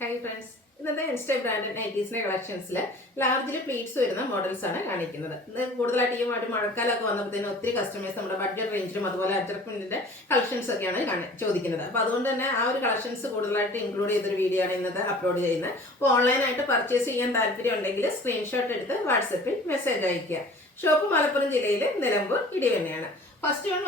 Hi friends, ഇന്നത്തെ insta brand നൈറ്റീസിന്റെ കളക്ഷൻസിൽ ലാർജിൽ pleats വരുന്ന models ആണ് കാണിക്കുന്നത്. ഇത് കൂടുതലായിട്ട് ഈ മഴക്കാലമൊക്കെ വന്നപ്പോഴത്തേനും ഒത്തിരി കസ്റ്റമേഴ്സ് നമ്മുടെ ബഡ്ജറ്റ് റേഞ്ചിലും അതുപോലെ അഡ്ജസ്റ്റ്മെന്റിന്റെ കളക്ഷൻസ് ഒക്കെയാണ് ചോദിക്കുന്നത്. അപ്പോൾ അതുകൊണ്ട് തന്നെ ആ ഒരു കളക്ഷൻസ് കൂടുതലായിട്ട് ഇൻക്ലൂഡ് ചെയ്തൊരു വീഡിയോ ആണ് ഇന്നത്തെ അപ്ലോഡ് ചെയ്യുന്നത്. അപ്പോൾ ഓൺലൈനായിട്ട് പർച്ചേസ് ചെയ്യാൻ താല്പര്യം ഉണ്ടെങ്കിൽ സ്ക്രീൻഷോട്ട് എടുത്ത് വാട്സപ്പിൽ മെസ്സേജ് അയയ്ക്കുക. ഷോപ്പ് മലപ്പുറം ജില്ലയിലെ നിലമ്പൂർ ഇടിവന്നെയാണ്. ഫസ്റ്റ് വൺ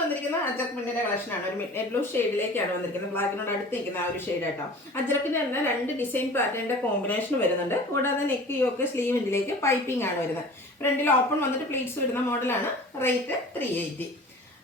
വന്നിരിക്കുന്ന അജ്രക്കിന്റെ കളക്ഷൻ ആണ്. ഒരു മിഡ് നൈറ്റ് ബ്ലൂ ഷെയ്ഡിലേക്കാണ് വന്നിരിക്കുന്നത്. ബ്ലാക്കിനോട് അടുത്ത് നിൽക്കുന്ന ആ ഒരു ഷെയ്ഡ് ആട്ടോ. അജ്രക്കിന്റെ തന്നെ രണ്ട് ഡിസൈൻ പാറ്റേണിന്റെ കോമ്പിനേഷൻ വരുന്നുണ്ട്. കൂടാതെ നെക്ക് യോക്ക് സ്ലീവിലേക്ക് പൈപ്പിംഗ് ആണ് വരുന്നത്. ഫ്രണ്ടിൽ ഓപ്പൺ വന്നിട്ട് പ്ലീറ്റ്സ് വരുന്ന മോഡലാണ്. റേറ്റ് 380.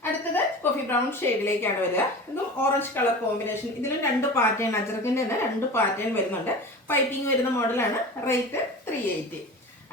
അടുത്തത് കോഫി ബ്രൗൺ ഷെയ്ഡിലേക്കാണ് വരിക. ഇതും ഓറഞ്ച് കളർ കോമ്പിനേഷൻ. ഇതിലും രണ്ട് പാറ്റേൺ, അജ്രക്കിന്റെ തന്നെ രണ്ട് പാറ്റേൺ വരുന്നുണ്ട്. പൈപ്പിംഗ് വരുന്ന മോഡലാണ്. റേറ്റ് 380.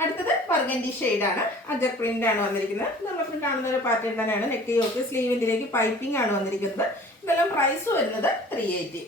അടുത്തത് ബർഗൻഡി ഷെയ്ഡാണ്. അജക് പ്രിന്റ് ആണ് വന്നിരിക്കുന്നത്. നമ്മളിപ്പോൾ കാണുന്ന ഒരു പാറ്റേൺ തന്നെയാണ്. നെക്ക് യോക്ക് സ്ലീവിലേക്ക് പൈപ്പിംഗ് ആണ് വന്നിരിക്കുന്നത്. ഇതെല്ലാം പ്രൈസ് വരുന്നത് 380.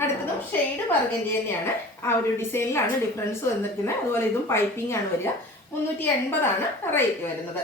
അടുത്തതും ഷെയ്ഡ് ബർഗൻഡി തന്നെയാണ്. ആ ഒരു ഡിസൈനിലാണ് ഡിഫറൻസ് വന്നിരിക്കുന്നത്. അതുപോലെ ഇതും പൈപ്പിംഗ് ആണ് വരിക. 380 ആണ് റേറ്റ് വരുന്നത്.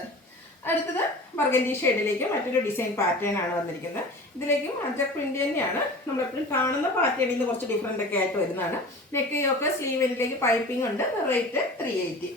അടുത്തത് ബർഗൻഡി ഷെയ്ഡിലേക്ക് മറ്റൊരു ഡിസൈൻ പാറ്റേൺ ആണ് വന്നിരിക്കുന്നത്. ഇതിലേക്കും അജക് പ്രിന്റ് തന്നെയാണ്. നമ്മളെപ്പോഴും കാണുന്ന പാറ്റേണിൽ നിന്ന് കുറച്ച് ഡിഫറെൻ്റ് ഒക്കെ ആയിട്ട് വരുന്നതാണ്. നെക്ക് യോക്ക് സ്ലീവിലേക്ക് പൈപ്പിംഗ് ഉണ്ട്. റേറ്റ് 380.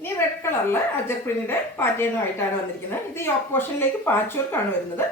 ഇനി റെഡ് കളറിൽ അജക് പ്രിന്റിന്റെ പാറ്റേണുമായിട്ടാണ് വന്നിരിക്കുന്നത്. ഇത് യോക്ക് പോർഷനിലേക്ക് പാച്ച് വർക്ക് ആണ് വരുന്നത്.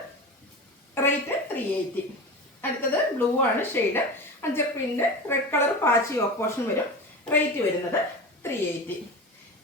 റേറ്റ് 380. അടുത്തത് ബ്ലൂ ആണ് shade. Ajrakh print red colour patch yoke portion വരും. റേറ്റ് വരുന്നത് 380.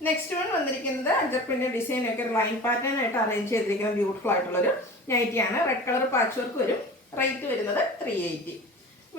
നെക്സ്റ്റ് വൺ വന്നിരിക്കുന്നത് അജക് പ്രിന്റ് ഡിസൈൻ ഒക്കെ ലൈൻ പാറ്റേൺ ആയിട്ട് അറേഞ്ച് ചെയ്തിരിക്കുന്ന ബ്യൂട്ടിഫുൾ ആയിട്ടുള്ളൊരു നൈറ്റിയാണ്. റെഡ് കളർ പാച്ച് വർക്ക് വരും. റേറ്റ് വരുന്നത് 380.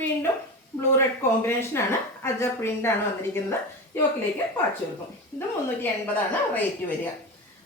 വീണ്ടും ബ്ലൂ റെഡ് കോമ്പിനേഷൻ ആണ്. അജക് പ്രിന്റ് ആണ് വന്നിരിക്കുന്നത്. യോക്കിലേക്ക് പാച്ച് കൊടുക്കും. ഇത് 380 ആണ് റേറ്റ് വരിക.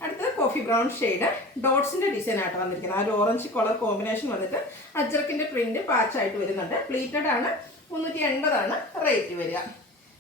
അടുത്തത് കോഫി ബ്രൗൺ ഷെയ്ഡ് ഡോട്ട്സിന്റെ ഡിസൈൻ ആയിട്ട് വന്നിരിക്കുന്നത്. ആ ഒരു ഓറഞ്ച് കളർ കോമ്പിനേഷൻ വന്നിട്ട് അജ്രക്കിന്റെ പ്രിന്റ് പാച്ച് ആയിട്ട് വരുന്നുണ്ട്. പ്ലീറ്റഡ് ആണ്. 380 ആണ് റേറ്റ് വരിക.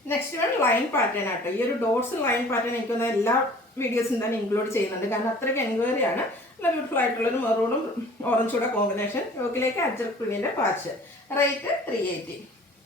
നെക്സ്റ്റ് വൺ ലൈൻ പാറ്റേൺ ആട്ടോ. ഈ ഒരു ഡോട്ട്സ് ലൈൻ പാറ്റേൺ എനിക്കൊന്ന് എല്ലാ വീഡിയോസും തന്നെ ഇൻക്ലൂഡ് ചെയ്യുന്നുണ്ട്. കാരണം അത്രയ്ക്ക് എൻക്വയറി ആണ്. നല്ല ബ്യൂട്ടിഫുൾ ആയിട്ടുള്ളൊരു മെറൂണും ഓറഞ്ചും കൂടെ കോമ്പിനേഷൻ. യോക്കിലേക്ക് അജ്രക് പ്രിന്റിന്റെ പാച്ച്. റേറ്റ് 380.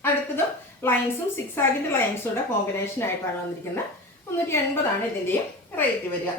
അടുത്തതും ലൈൻസും സിക്സാഗിന്റെ ലൈൻസുടെ കോമ്പിനേഷൻ ആയിട്ടാണ് വന്നിരിക്കുന്നത്. 380 ആണ് ഇതിന്റെയും റേറ്റ് വരിക.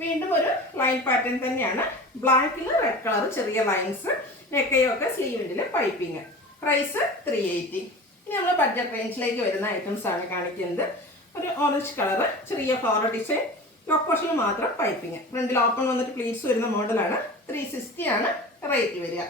വീണ്ടും ഒരു ലൈൻ പാറ്റേൺ തന്നെയാണ്. ബ്ലാക്കിൽ റെഡ് കളർ ചെറിയ ലൈൻസ്. നെക്കയൊക്കെ സ്ലീവിൻ്റെ പൈപ്പിംഗ്. പ്രൈസ് 380. ഇനി നമ്മൾ ബഡ്ജറ്റ് റേഞ്ചിലേക്ക് വരുന്ന ഐറ്റംസ് ആണ് കാണിക്കുന്നത്. ഒരു ഓറഞ്ച് കളർ ചെറിയ ഫ്ലോറൽ ഡിസൈൻ. യോക്ക് പോർഷനിൽ മാത്രം പൈപ്പിംഗ്. ഫ്രണ്ടിൽ ഓപ്പൺ വന്നിട്ട് പ്ലീറ്റ്സ് വരുന്ന മോഡലാണ്. 360 ആണ് റേറ്റ് വരിക.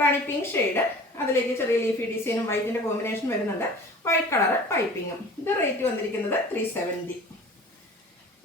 Rani pink shade. അതിലേക്ക് ചെറിയ ലീഫി ഡിസൈനും വൈറ്റിന്റെ കോമ്പിനേഷൻ വരുന്നുണ്ട്. വൈറ്റ് കളർ പൈപ്പിങ്ങും. ഇത് റേറ്റ് വന്നിരിക്കുന്നത് 370.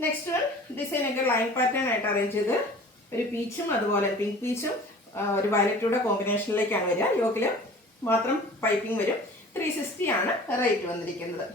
നെക്സ്റ്റ് വൺ ഡിസൈൻ ഒക്കെ ലൈൻ പാറ്റേൺ ആയിട്ട് അറേഞ്ച് ചെയ്ത് ഒരു പീച്ചും അതുപോലെ പിങ്ക് പീച്ചും ഒരു വയലറ്റൂടെ കോമ്പിനേഷനിലേക്കാണ് വരിക. യോക്കിൽ മാത്രം പൈപ്പിംഗ് വരും. 360 ആണ് റേറ്റ് വന്നിരിക്കുന്നത്.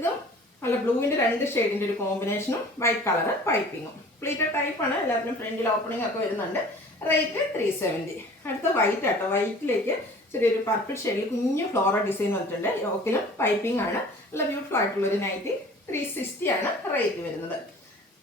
ഇതും നല്ല ബ്ലൂവിന്റെ രണ്ട് ഷെയ്ഡിന്റെ ഒരു കോമ്പിനേഷനും വൈറ്റ് കളർ പൈപ്പിങ്ങും. പ്ലീറ്റഡ് ടൈപ്പ് ആണ്. എല്ലാത്തിനും ഫ്രണ്ടിൽ ഓപ്പണിംഗ് ഒക്കെ വരുന്നുണ്ട്. റേറ്റ് 370. അടുത്ത വൈറ്റ് ആട്ടോ. വൈറ്റിലേക്ക് ചെറിയൊരു പർപ്പിൾ ഷെയ്ഡിൽ കുഞ്ഞു ഫ്ലോറൽ ഡിസൈൻ വന്നിട്ടുണ്ട്. യോക്കിലും പൈപ്പിംഗ് ആണ്. നല്ല ബ്യൂട്ടിഫുൾ ആയിട്ടുള്ള ഒരു നൈറ്റി. 360 ആണ് റേറ്റ് വരുന്നത്.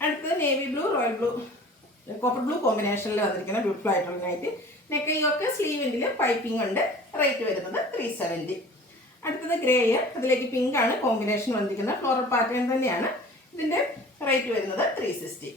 അടുത്തത് navy blue royal blue copper blue കോമ്പിനേഷനിൽ വന്നിരിക്കുന്ന ബ്യൂട്ടിഫുൾ ആയിട്ടുള്ള നൈറ്റി. നെക്ക് യോക്ക് സ്ലീവിൻ്റെ പൈപ്പിംഗ് ഉണ്ട്. റേറ്റ് വരുന്നത് 370. അടുത്തത് ഗ്രേ. അതിലേക്ക് പിങ്ക് ആണ് കോമ്പിനേഷൻ വന്നിരിക്കുന്നത്. ഫ്ലോറൽ പാറ്റേൺ തന്നെയാണ്. ഇതിന്റെ റേറ്റ് വരുന്നത് 360.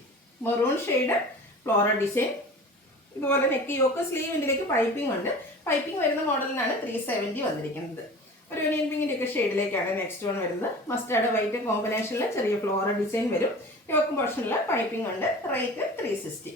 Maroon shade floral design. ഇതുപോലെ നെക്ക് യോക്ക് സ്ലീവിലേക്ക് പൈപ്പിംഗ് ഉണ്ട്. പൈപ്പിംഗ് വരുന്ന മോഡലിനാണ് 370 വന്നിരിക്കുന്നത്. ഒരു ഒനിയൻ പിങ്കിന്റെ ഒക്കെ ഷെയ്ഡിലേക്കാണ് നെക്സ്റ്റ് വൺ വരുന്നത്. മസ്റ്റാർഡ് വൈറ്റ് കോമ്പിനേഷനിൽ ചെറിയ ഫ്ലോറൽ ഡിസൈൻ വരും. യോക്ക് പോർഷനിൽ പൈപ്പിംഗ് ഉണ്ട്. റേറ്റ് 360.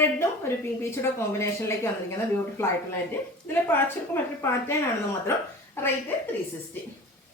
റെഡും ഒരു പിങ്ക് പീച്ചുടെ കോമ്പിനേഷനിലേക്ക് വന്നിരിക്കുന്നത് ബ്യൂട്ടിഫുൾ ആയിട്ടുള്ള ആയിട്ട്. ഇതിലെ പാച്ചർക്ക് മറ്റൊരു പാറ്റേൺ ആണെന്ന് മാത്രം. റേറ്റ് 360.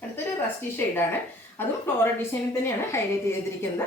അടുത്തൊരു റസ്റ്റി ഷെയ്ഡാണ്. അതും ഫ്ലോറൽ ഡിസൈനിൽ തന്നെയാണ് ഹൈലൈറ്റ് ചെയ്തിരിക്കുന്നത്.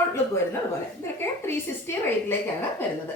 ഔട്ട്ലുക്ക് വരുന്നത് പോലെ. ഇതൊക്കെ 360 റേറ്റിലേക്കാണ് വരുന്നത്.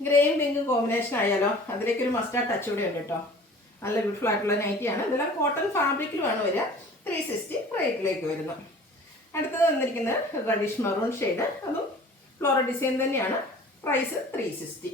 ഗ്രേയും പിങ്കും കോമ്പിനേഷൻ ആയാലോ. അതിലേക്ക് ഒരു മസ്റ്റാർഡ് ടച്ച് കൂടെ ഉണ്ട് കേട്ടോ. നല്ല ബ്യൂട്ടിഫുൾ ആയിട്ടുള്ള നൈറ്റിയാണ്. ഇതെല്ലാം കോട്ടൺ ഫാബ്രിക്കിലുമാണ് വരിക. 360 റേറ്റിലേക്ക് വരുന്നു. അടുത്തത് വന്നിരിക്കുന്നത് റെഡിഷ് മെറൂൺ ഷെയ്ഡ്. അതും ഫ്ലോറൽ ഡിസൈൻ തന്നെയാണ്. പ്രൈസ് 360.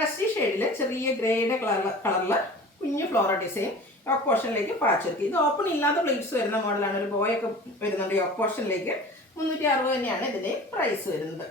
റസ്റ്റി ഷെയ്ഡിൽ ചെറിയ ഗ്രേയുടെ കളറിൽ കുഞ്ഞു ഫ്ലോറൽ ഡിസൈൻ. യോക്ക് പോർഷനിലേക്ക് പാച്ചർക്ക്. ഇത് ഓപ്പൺ ഇല്ലാത്ത പ്ലേറ്റ്സ് വരുന്ന മോഡലാണ്. ഒരു ബോയൊക്കെ വരുന്നുണ്ട് യോക്ക് പോർഷനിലേക്ക്. 360 തന്നെയാണ് ഇതിൻ്റെ പ്രൈസ് വരുന്നത്.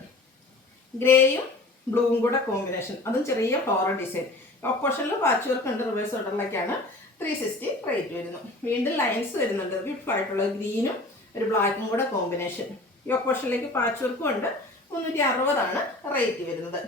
ഗ്രേയും ബ്ലൂവും കൂടെ കോമ്പിനേഷൻ. അതും ചെറിയ ഫ്ലോറൽ ഡിസൈൻ. യോക്ക് പോർഷനിൽ പാച്ച് വർക്ക് ഉണ്ട്. റിവേഴ്സ് ഓർഡറിലേക്കാണ്. 360 റേറ്റ് വരുന്നു. വീണ്ടും ലൈൻസ് വരുന്നുണ്ട്. ബ്യൂട്ടിഫുൾ ആയിട്ടുള്ള ഗ്രീനും ഒരു ബ്ലാക്കും കൂടെ കോമ്പിനേഷൻ. യോക്ക് പോർഷനിലേക്ക് പാച്ച് വർക്കും ഉണ്ട്. 360 ആണ് റേറ്റ് വരുന്നത്.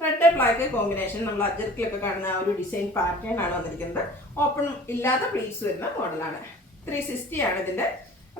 റെഡ് ബ്ലാക്ക് കോമ്പിനേഷൻ നമ്മൾ അജർക്കിലൊക്കെ കാണുന്ന ആ ഒരു ഡിസൈൻ പാറ്റേൺ ആണ് വന്നിരിക്കുന്നത്. ഓപ്പൺ ഇല്ലാത്ത പ്ലീറ്റ്സ് വരുന്ന മോഡലാണ്. 360 ആണ് ഇതിൻ്റെ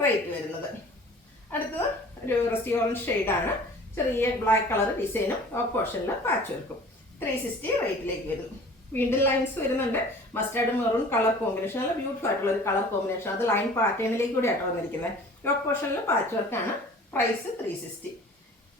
റേറ്റ് വരുന്നത്. അടുത്തത് ഒരു റസ്റ്റി ഓറഞ്ച് ഷെയ്ഡാണ്, ചെറിയ ബ്ലാക്ക് കളർ ഡിസൈനും ടോപ്പ് പോർഷനിൽ പാച്ച് വർക്കും. 360 റേറ്റിലേക്ക് വരുന്നു. വീണ്ടും ലൈൻസ് വരുന്നുണ്ട്. മസ്റ്റാർഡ് മെറൂൺ കളർ കോമ്പിനേഷൻ, നല്ല ബ്യൂട്ടിഫുൾ ആയിട്ടുള്ള ഒരു കളർ കോമ്പിനേഷൻ. അത് ലൈൻ പാറ്റേണിലേക്ക് കൂടി ആട്ടോ വന്നിരിക്കുന്നത്. ടോപ്പ് പോർഷനിൽ പാച്ച് വർക്കാണ്. പ്രൈസ് 360.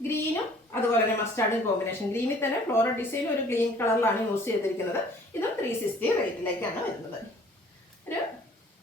ഗ്രീനും അതുപോലെ തന്നെ മസ്റ്റാർഡും കോമ്പിനേഷൻ. ഗ്രീനിൽ തന്നെ ഫ്ലോറൽ ഡിസൈൻ ഒരു ഗ്രീൻ കളറിലാണ് യൂസ് ചെയ്തിരിക്കുന്നത്. ഇതും 360 റേറ്റിലേക്കാണ് വരുന്നത്. ഒരു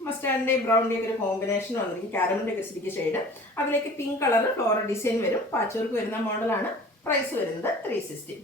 മസ്റ്റാർഡിൻ്റെ ബ്രൗണിൻ്റെ ഒക്കെ ഒരു കോമ്പിനേഷൻ വന്നിരിക്കും, കാരമലിൻ്റെ ഒക്കെ ശരിക്കും ഷെയ്ഡ്. അതിലേക്ക് പിങ്ക് കളർ ഫ്ലോറൽ ഡിസൈൻ വരും. പാച്ച് വർക്ക് വരുന്ന മോഡലാണ്. പ്രൈസ് വരുന്നത് 360.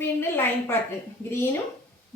വീണ്ടും ലൈൻ പാറ്റേൺ, ഗ്രീനും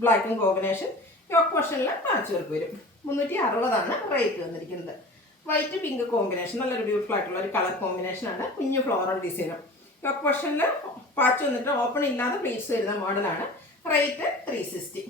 ബ്ലാക്കും കോമ്പിനേഷൻ. യോക്ക് പോർഷനിൽ പാച്ച് വർക്ക് വരും. 360 റേറ്റ് വന്നിരിക്കുന്നത്. വൈറ്റ് പിങ്ക് കോമ്പിനേഷൻ, നല്ലൊരു ബ്യൂട്ടിഫുൾ ആയിട്ടുള്ള ഒരു കളർ കോമ്പിനേഷനാണ്. കുഞ്ഞു ഫ്ലോറൽ ഡിസൈനും. യോക്ക് പോർഷനിൽ പാച്ച് വന്നിട്ട് ഓപ്പൺ ഇല്ലാതെ പ്ലീറ്റ്സ് വരുന്ന മോഡലാണ്. റേറ്റ് 360.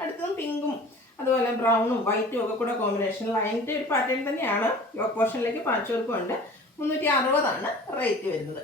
അടുത്തതും പിങ്കും അതുപോലെ ബ്രൗണും വൈറ്റും ഒക്കെ കൂടെ കോമ്പിനേഷൻ. ലൈനിൻ്റെ ഒരു പാറ്റേൺ തന്നെയാണ്. യോക്ക് പോർഷനിലേക്ക് പാച്ച് വർക്കും ഉണ്ട്. 360 റേറ്റ് വരുന്നത്.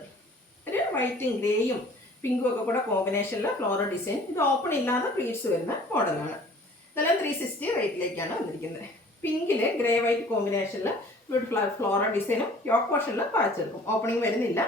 ഒരു വൈറ്റും ഗ്രേയും പിങ്കും ഒക്കെ കൂടെ കോമ്പിനേഷനിൽ ഫ്ലോറൽ ഡിസൈൻ. ഇത് ഓപ്പൺ ഇല്ലാതെ പ്ലീറ്റ്സ് വരുന്ന മോഡലാണ്. ഇതെല്ലാം 360 റേറ്റിലേക്കാണ് വന്നിരിക്കുന്നത്. പിങ്കിൽ ഗ്രേ വൈറ്റ് കോമ്പിനേഷനിൽ ബ്യൂട്ടിഫുൾ ഫ്ലോറൽ ഡിസൈനും യോക്ക് പോർഷനിൽ പാച്ച് വർക്കും. ഓപ്പണിംഗ് വരുന്നില്ല.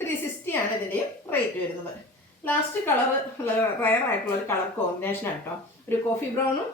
360 ആണ് ഇതിൻ്റെയും റേറ്റ് വരുന്നത്. ലാസ്റ്റ് കളർ റയർ ആയിട്ടുള്ള ഒരു കളർ കോമ്പിനേഷൻ ആട്ടോ. ഒരു കോഫി ബ്രൗണും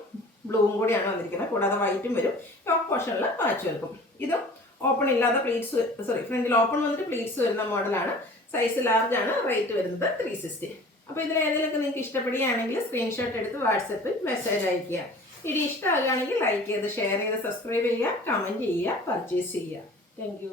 ബ്ലൂവും കൂടിയാണ് വന്നിരിക്കുന്നത്. കൂടാതെ വൈറ്റും വരും. യോക്ക് പോർഷനിൽ പാച്ച് വർക്കും. ഇതും ഓപ്പൺ ഇല്ലാതെ പ്ലീറ്റ്സ്, ഫ്രണ്ടിൽ ഓപ്പൺ വന്നിട്ട് പ്ലീറ്റ്സ് വരുന്ന മോഡലാണ്. സൈസ് ലാർജ് ആണ്. റേറ്റ് വരുന്നത് 360. അപ്പോൾ ഇതിൽ ഏതെങ്കിലുമൊക്കെ നിങ്ങൾക്ക് ഇഷ്ടപ്പെടുകയാണെങ്കിൽ സ്ക്രീൻഷോട്ട് എടുത്ത് വാട്സപ്പിൽ മെസ്സേജ് അയയ്ക്കുക. വീഡിയോ ഇഷ്ടമാകുകയാണെങ്കിൽ ലൈക്ക് ചെയ്ത് ഷെയർ ചെയ്ത് സബ്സ്ക്രൈബ് ചെയ്യുക, കമൻറ്റ് ചെയ്യുക, പർച്ചേസ് ചെയ്യുക. താങ്ക്